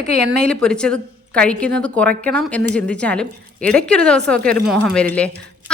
കുറച്ചൊക്കെ എണ്ണയിൽ പൊരിച്ചത് കഴിക്കുന്നത് കുറയ്ക്കണം എന്ന് ചിന്തിച്ചാലും ഇടയ്ക്കൊരു ദിവസമൊക്കെ ഒരു മോഹം വരില്ലേ?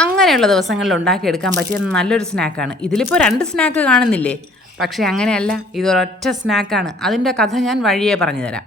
അങ്ങനെയുള്ള ദിവസങ്ങളിൽ ഉണ്ടാക്കിയെടുക്കാൻ പറ്റിയ നല്ലൊരു സ്നാക്കാണ്. ഇതിലിപ്പോൾ 2 സ്നാക്ക് കാണുന്നില്ലേ? പക്ഷേ അങ്ങനെയല്ല, ഇതൊരൊറ്റ സ്നാക്കാണ്. അതിൻ്റെ കഥ ഞാൻ വഴിയേ പറഞ്ഞു തരാം.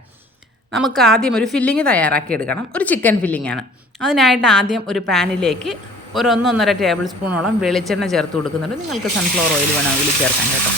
നമുക്ക് ആദ്യം ഒരു ഫില്ലിങ് തയ്യാറാക്കിയെടുക്കണം. ഒരു ചിക്കൻ ഫില്ലിങ്ങാണ്. അതിനായിട്ട് ആദ്യം ഒരു പാനിലേക്ക് ഒരു 1-1.5 ടേബിൾ സ്പൂണോളം വെളിച്ചെണ്ണ ചേർത്ത് കൊടുക്കുന്നുണ്ട്. നിങ്ങൾക്ക് സൺഫ്ലവർ ഓയിൽ വേണമെങ്കിൽ ചേർക്കാൻ കേട്ടോ.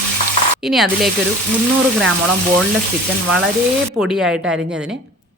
ഇനി അതിലേക്കൊരു 300 ഗ്രാമോളം ബോൺലെസ് ചിക്കൻ വളരെ പൊടിയായിട്ട് അരിഞ്ഞതിന്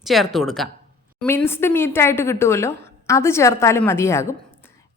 ചേർത്ത് കൊടുക്കാം. മിൻസ്ഡ് മീറ്റായിട്ട് കിട്ടുമല്ലോ, അത് ചേർത്താലും മതിയാകും.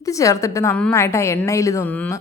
ഇത് ചേർത്തിട്ട് നന്നായിട്ട് ആ എണ്ണയിൽ ഇതൊന്ന്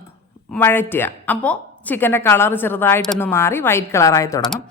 വഴറ്റുക. അപ്പോൾ ചിക്കൻ്റെ കളർ ചെറുതായിട്ടൊന്ന് മാറി വൈറ്റ് കളറായി തുടങ്ങും.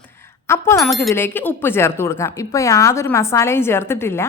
അപ്പോൾ നമുക്കിതിലേക്ക് ഉപ്പ് ചേർത്ത് കൊടുക്കാം. ഇപ്പോൾ യാതൊരു മസാലയും ചേർത്തിട്ടില്ല.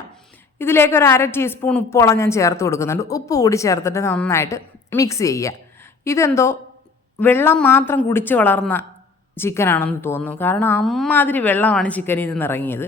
ഇതിലേക്ക് ഒരു 1/2 ടീസ്പൂൺ ഉപ്പോളം ഞാൻ ചേർത്ത് കൊടുക്കുന്നുണ്ട്. ഉപ്പ് കൂടി ചേർത്തിട്ട് നന്നായിട്ട് മിക്സ് ചെയ്യുക. ഇതെന്തോ വെള്ളം മാത്രം കുടിച്ച് വളർന്ന ചിക്കനാണെന്ന് തോന്നുന്നു. കാരണം അമ്മാതിരി വെള്ളമാണ് ചിക്കനിൽ നിന്ന് ഇറങ്ങിയത്.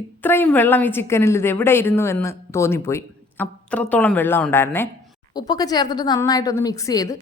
ഇത്രയും വെള്ളം ഈ ചിക്കനിൽ ഇത് എവിടെ ഇരുന്നു എന്ന് തോന്നിപ്പോയി. അത്രത്തോളം വെള്ളം ഉണ്ടായിരുന്നേ. ഉപ്പൊക്കെ ചേർത്തിട്ട് നന്നായിട്ടൊന്ന് മിക്സ് ചെയ്ത്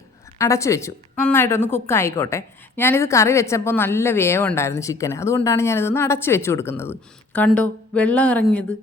അടച്ചു വെച്ചു. നന്നായിട്ടൊന്ന് കുക്കായിക്കോട്ടെ. ഞാനിത് കറി വെച്ചപ്പോൾ നല്ല വേവുണ്ടായിരുന്നു ചിക്കന്. അതുകൊണ്ടാണ് ഞാനിതൊന്ന് അടച്ചു വെച്ച് കൊടുക്കുന്നത്. കണ്ടോ വെള്ളം ഇറങ്ങിയത്?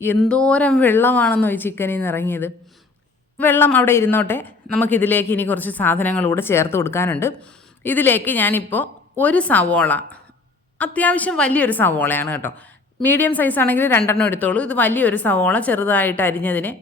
എന്തോരം വെള്ളമാണെന്നോ ഈ ചിക്കനിൽ നിന്ന് ഇറങ്ങിയത്. വെള്ളം അവിടെ ഇരുന്നോട്ടെ. നമുക്കിതിലേക്ക് ഇനി കുറച്ച് സാധനങ്ങളൂടെ ചേർത്ത് കൊടുക്കാനുണ്ട്. ഇതിലേക്ക് ഞാനിപ്പോൾ ഒരു സവോള, അത്യാവശ്യം വലിയൊരു സവോളയാണ് കേട്ടോ, മീഡിയം സൈസ് ആണെങ്കിൽ 2 എടുത്തോളൂ. ഇത് വലിയൊരു സവോള ചെറുതായിട്ട് അരിഞ്ഞതിനെ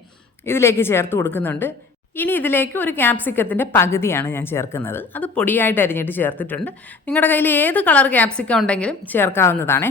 ഇതിലേക്ക് ചേർത്ത് കൊടുക്കുന്നുണ്ട്. ഇനി ഇതിലേക്ക് ഒരു ക്യാപ്സിക്കത്തിൻ്റെ പകുതിയാണ് ഞാൻ ചേർക്കുന്നത്. അത് പൊടിയായിട്ട് അരിഞ്ഞിട്ട് ചേർത്തിട്ടുണ്ട്. നിങ്ങളുടെ കയ്യിൽ ഏത് കളർ ക്യാപ്സിക്കം ഉണ്ടെങ്കിലും ചേർക്കാവുന്നതാണേ.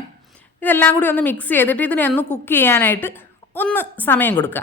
ഇതെല്ലാം കൂടി ഒന്ന് മിക്സ് ചെയ്തിട്ട് ഇതിനെ ഒന്ന് കുക്ക് ചെയ്യാനായിട്ട് ഒന്ന് സമയം കൊടുക്കുക.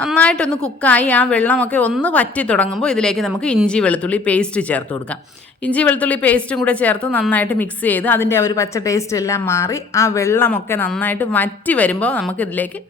നന്നായിട്ടൊന്ന് കുക്കായി ആ വെള്ളമൊക്കെ ഒന്ന് വറ്റി തുടങ്ങുമ്പോൾ ഇതിലേക്ക് നമുക്ക് ഇഞ്ചി വെളുത്തുള്ളി പേസ്റ്റ് ചേർത്ത് കൊടുക്കാം. ഇഞ്ചി വെളുത്തുള്ളി പേസ്റ്റും കൂടെ ചേർത്ത് നന്നായിട്ട് മിക്സ് ചെയ്ത് അതിൻ്റെ ആ ഒരു പച്ച ടേസ്റ്റ് എല്ലാം മാറി ആ വെള്ളമൊക്കെ നന്നായിട്ട് വറ്റി വരുമ്പോൾ നമുക്കിതിലേക്ക്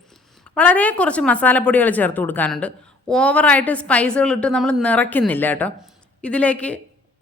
വളരെ കുറച്ച് മസാലപ്പൊടികൾ ചേർത്ത് കൊടുക്കാനുണ്ട്. ഓവറായിട്ട് സ്പൈസുകൾ ഇട്ട് നമ്മൾ നിറയ്ക്കുന്നില്ല കേട്ടോ. ഇതിലേക്ക്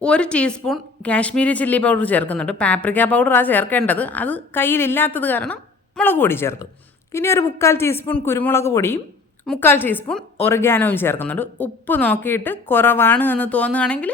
1 ടീസ്പൂൺ കാശ്മീരി ചില്ലി പൗഡർ ചേർക്കുന്നുണ്ട്. പാപ്രിക്ക പൗഡറാണ് ചേർക്കേണ്ടത്. അത് കയ്യിലില്ലാത്തത് കാരണം മുളക് പൊടി ചേർത്തു. ഇനി ഒരു 1/4 ടീസ്പൂൺ കുരുമുളക് പൊടിയും 1/4 ടീസ്പൂൺ ഒറിഗാനോയും ചേർക്കുന്നുണ്ട്. ഉപ്പ് നോക്കിയിട്ട് കുറവാണ് എന്ന് തോന്നുകയാണെങ്കിൽ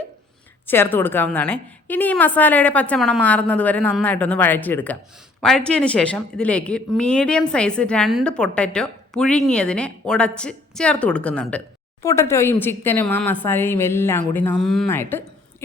ചേർത്ത് കൊടുക്കാവുന്നതാണ്. ഇനി ഈ മസാലയുടെ പച്ചമണം മാറുന്നത് വരെ നന്നായിട്ടൊന്ന് വഴറ്റിയെടുക്കാം. വഴറ്റിയതിന് ശേഷം ഇതിലേക്ക് മീഡിയം സൈസ് 2 പൊട്ടറ്റോ പുഴുങ്ങിയതിനെ ഉടച്ച് ചേർത്ത് കൊടുക്കുന്നുണ്ട്. പൊട്ടറ്റോയും ചിക്കനും ആ മസാലയും എല്ലാം കൂടി നന്നായിട്ട്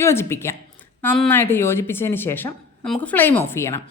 യോജിപ്പിക്കാം. നന്നായിട്ട് യോജിപ്പിച്ചതിന് ശേഷം നമുക്ക് ഫ്ലെയിം ഓഫ് ചെയ്യണം.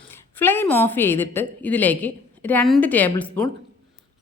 ഫ്ലെയിം ഓഫ് ചെയ്തിട്ട് ഇതിലേക്ക് 2 ടേബിൾ സ്പൂൺ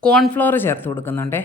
കോൺഫ്ലോർ ചേർത്ത് കൊടുക്കുന്നുണ്ട്.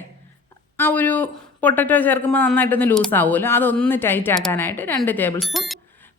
ആ ഒരു പൊട്ടറ്റോ ചേർക്കുമ്പോൾ നന്നായിട്ടൊന്ന് ലൂസ് ആവുമല്ലോ, അതൊന്ന് ടൈറ്റ് ആക്കാനായിട്ട് 2 ടേബിൾ സ്പൂൺ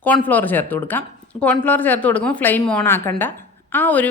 കോൺഫ്ലോർ ചേർത്ത് കൊടുക്കാം. കോൺഫ്ലോർ ചേർത്ത് കൊടുക്കുമ്പോൾ ഫ്ലെയിം ഓൺ ആക്കണ്ട. ആ ഒരു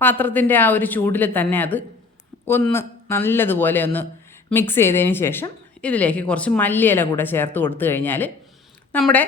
പാത്രത്തിൻ്റെ ആ ഒരു ചൂടിൽ തന്നെ അത് ഒന്ന് നല്ലതുപോലെ ഒന്ന് മിക്സ് ചെയ്തതിന് ശേഷം ഇതിലേക്ക് കുറച്ച് മല്ലിയില കൂടെ ചേർത്ത് കൊടുത്തു കഴിഞ്ഞാൽ നമ്മുടെ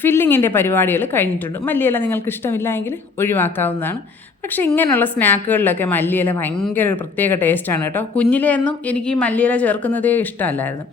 ഫില്ലിങ്ങിൻ്റെ പരിപാടികൾ കഴിഞ്ഞിട്ടുണ്ട്. മല്ലിയില നിങ്ങൾക്ക് ഇഷ്ടമില്ല എങ്കിൽ ഒഴിവാക്കാവുന്നതാണ്. പക്ഷേ ഇങ്ങനെയുള്ള സ്നാക്കുകളിലൊക്കെ മല്ലിയില ഭയങ്കര ഒരു പ്രത്യേക ടേസ്റ്റാണ് കേട്ടോ. കുഞ്ഞിലെയൊന്നും എനിക്ക് ഈ മല്ലിയില ചേർക്കുന്നതേ ഇഷ്ടമല്ലായിരുന്നു.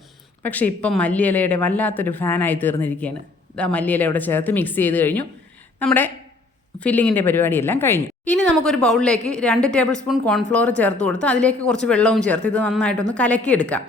പക്ഷേ ഇപ്പം മല്ലിയിലയുടെ വല്ലാത്തൊരു ഫാനായി തീർന്നിരിക്കുകയാണ്. ഇതാ മല്ലിയില ഇവിടെ ചേർത്ത് മിക്സ് ചെയ്ത് കഴിഞ്ഞു. നമ്മുടെ ഫില്ലിങ്ങിൻ്റെ പരിപാടിയെല്ലാം കഴിഞ്ഞു. ഇനി നമുക്കൊരു ബൗളിലേക്ക് 2 ടേബിൾ സ്പൂൺ കോൺഫ്ലോർ ചേർത്ത് കൊടുത്ത് അതിലേക്ക് കുറച്ച് വെള്ളവും ചേർത്ത് ഇത് നന്നായിട്ടൊന്ന് കലക്കിയെടുക്കാം.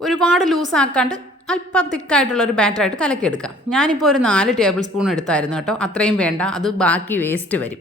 ഒരുപാട് ലൂസാക്കാണ്ട് അല്പം തിക്കായിട്ടുള്ളൊരു ബാറ്ററായിട്ട് കലക്കിയെടുക്കാം. ഞാനിപ്പോൾ ഒരു 4 ടേബിൾ സ്പൂൺ എടുത്തായിരുന്നു കേട്ടോ. അത്രയും വേണ്ട, അത് ബാക്കി വേസ്റ്റ് വരും.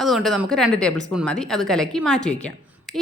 അതുകൊണ്ട് നമുക്ക് 2 ടേബിൾ സ്പൂൺ മതി. അത് കലക്കി മാറ്റി വയ്ക്കാം.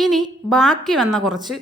ഇനി ബാക്കി വന്ന കുറച്ച്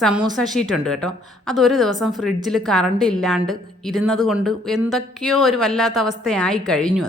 സമൂസ ഷീറ്റ് ഉണ്ട് കേട്ടോ. അതൊരു ദിവസം ഫ്രിഡ്ജിൽ കറണ്ട് ഇല്ലാണ്ട് ഇരുന്നത് കൊണ്ട് എന്തൊക്കെയോ ഒരു വല്ലാത്ത അവസ്ഥയായി കഴിഞ്ഞു.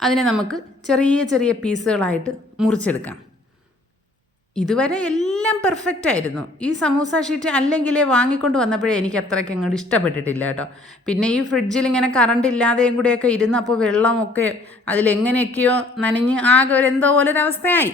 അതിനെ നമുക്ക് ചെറിയ ചെറിയ പീസുകളായിട്ട് മുറിച്ചെടുക്കാം. ഇതുവരെ എല്ലാം പെർഫെക്റ്റ് ആയിരുന്നു. ഈ സമൂസ ഷീറ്റ് അല്ലെങ്കിലേ വാങ്ങിക്കൊണ്ട് വന്നപ്പോഴേ എനിക്ക് അത്രയ്ക്ക് അങ്ങോട്ട് ഇഷ്ടപ്പെട്ടിട്ടില്ല കേട്ടോ. പിന്നെ ഈ ഫ്രിഡ്ജിൽ ഇങ്ങനെ കറണ്ട് ഇല്ലാതെയും കൂടെയൊക്കെ ഇരുന്ന് അപ്പോൾ വെള്ളമൊക്കെ അതിലെങ്ങനെയൊക്കെയോ നനഞ്ഞ് ആകെ ഒരു എന്തോ പോലൊരവസ്ഥയായി.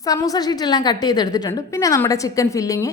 സമൂസ ഷീറ്റെല്ലാം കട്ട് ചെയ്തെടുത്തിട്ടുണ്ട്. പിന്നെ നമ്മുടെ ചിക്കൻ ഫില്ലിങ്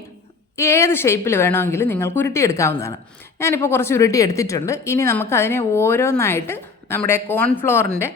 ഏത് ഷേപ്പിൽ വേണമെങ്കിലും നിങ്ങൾക്ക് ഉരുട്ടിയെടുക്കാവുന്നതാണ്. ഞാനിപ്പോൾ കുറച്ച് ഉരുട്ടി എടുത്തിട്ടുണ്ട്. ഇനി നമുക്ക് അതിനെ ഓരോന്നായിട്ട് നമ്മുടെ കോൺഫ്ലോറിൻ്റെ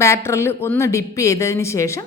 ബാറ്ററിൽ ഒന്ന് ഡിപ്പ് ചെയ്തതിന് ശേഷം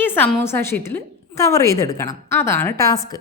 ഈ സമൂസ ഷീറ്റിൽ കവർ ചെയ്തെടുക്കണം. അതാണ് ടാസ്ക്.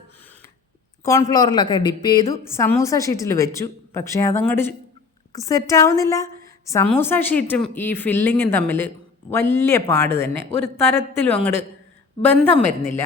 കോൺഫ്ലോറിലൊക്കെ ഡിപ്പ് ചെയ്തു, സമൂസ ഷീറ്റിൽ വെച്ചു. പക്ഷേ അതങ്ങോട്ട് സെറ്റാവുന്നില്ല. സമൂസ ഷീറ്റും ഈ ഫില്ലിങ്ങും തമ്മിൽ വലിയ പാട് തന്നെ. ഒരു തരത്തിലും അങ്ങോട്ട് ബന്ധം വരുന്നില്ല.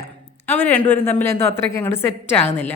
അവർ രണ്ടുപേരും തമ്മിൽ എന്തോ അത്രയ്ക്ക് അങ്ങോട്ട് സെറ്റാകുന്നില്ല.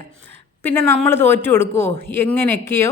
പിന്നെ നമ്മൾ തോറ്റു കൊടുക്കുമോ എങ്ങനെയൊക്കെയോ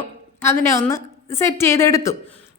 അതിനെ ഒന്ന് സെറ്റ് ചെയ്തെടുത്തു.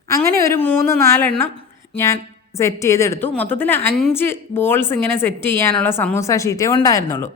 അങ്ങനെ ഒരു 3-4 എണ്ണം ഞാൻ സെറ്റ് ചെയ്തെടുത്തു. മൊത്തത്തിൽ 5 ബോൾസ് ഇങ്ങനെ സെറ്റ് ചെയ്യാനുള്ള സമൂസ ഷീറ്റേ ഉണ്ടായിരുന്നുള്ളൂ.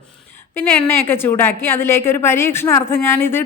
പിന്നെ എണ്ണയൊക്കെ ചൂടാക്കി അതിലേക്കൊരു പരീക്ഷണാർത്ഥം ഞാനിത്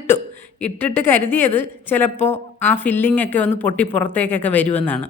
ഇട്ടിട്ട് കരുതിയത് ചിലപ്പോൾ ആ ഫില്ലിംഗ് ഒക്കെ ഒന്ന് പൊട്ടി പുറത്തേക്കൊക്കെ വരുമെന്നാണ്.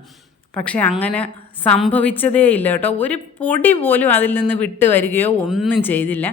പക്ഷേ അങ്ങനെ സംഭവിച്ചതേ ഇല്ല കേട്ടോ. ഒരു പൊടി പോലും അതിൽ നിന്ന് വിട്ട് വരികയോ ഒന്നും ചെയ്തില്ല.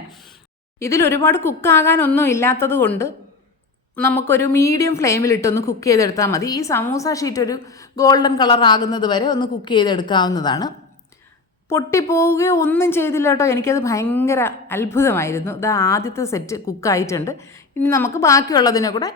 ഇതിലൊരുപാട് കുക്കാകാനൊന്നും ഇല്ലാത്തത് കൊണ്ട് നമുക്കൊരു മീഡിയം ഫ്ലെയിമിലിട്ടൊന്ന് കുക്ക് ചെയ്തെടുത്താൽ മതി. ഈ സമൂസ ഷീറ്റ് ഒരു ഗോൾഡൻ കളർ ആകുന്നത് വരെ ഒന്ന് കുക്ക് ചെയ്തെടുക്കാവുന്നതാണ്. പൊട്ടിപ്പോവുകയോ ഒന്നും ചെയ്തില്ല കേട്ടോ. എനിക്കത് ഭയങ്കര അത്ഭുതമായിരുന്നു. ഇത് ആദ്യത്തെ സെറ്റ് കുക്കായിട്ടുണ്ട്. ഇനി നമുക്ക് ബാക്കിയുള്ളതിനെ കൂടെ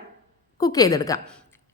കുക്ക് ചെയ്തെടുക്കാം.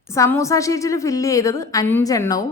സമൂസ ഷീറ്റിൽ ഫില്ല് ചെയ്തത് 5 എണ്ണവും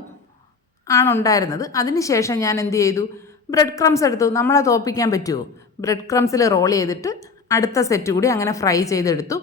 ആണുണ്ടായിരുന്നത്. അതിനുശേഷം ഞാൻ എന്ത് ചെയ്തു, ബ്രെഡ് ക്രംസ് എടുത്തു. നമ്മളെ തോൽപ്പിക്കാൻ പറ്റുമോ? ബ്രെഡ് ക്രംസിൽ റോൾ ചെയ്തിട്ട് അടുത്ത സെറ്റ് കൂടി അങ്ങനെ ഫ്രൈ ചെയ്തെടുത്തു.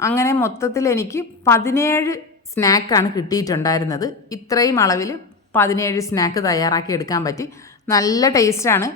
അങ്ങനെ മൊത്തത്തിൽ എനിക്ക് 17 സ്നാക്കാണ് കിട്ടിയിട്ടുണ്ടായിരുന്നത്. ഇത്രയും അളവിൽ 17 സ്നാക്ക് തയ്യാറാക്കി എടുക്കാൻ പറ്റി. നല്ല ടേസ്റ്റാണ്.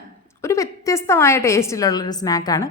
ഒരു വ്യത്യസ്തമായ ടേസ്റ്റിലുള്ളൊരു സ്നാക്കാണ്.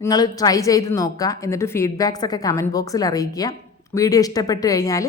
നിങ്ങൾ ട്രൈ ചെയ്ത് നോക്കുക. എന്നിട്ട് ഫീഡ്ബാക്സ് ഒക്കെ കമൻറ്റ് ബോക്സിൽ അറിയിക്കുക. വീഡിയോ ഇഷ്ടപ്പെട്ട് കഴിഞ്ഞാൽ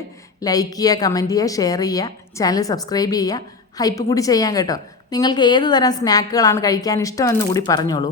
ലൈക്ക് ചെയ്യുക, കമൻറ്റ് ചെയ്യുക, ഷെയർ ചെയ്യുക, ചാനൽ സബ്സ്ക്രൈബ് ചെയ്യുക, ഹൈപ്പ് കൂടി ചെയ്യാൻ കേട്ടോ. നിങ്ങൾക്ക് ഏത് തരം സ്നാക്കുകളാണ് കഴിക്കാൻ ഇഷ്ടമെന്ന് കൂടി പറഞ്ഞോളൂ.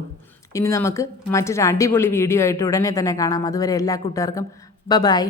ഇനി നമുക്ക് മറ്റൊരു അടിപൊളി വീഡിയോ ആയിട്ട് ഉടനെ തന്നെ കാണാം. അതുവരെ എല്ലാ കൂട്ടുകാർക്കും ബൈ.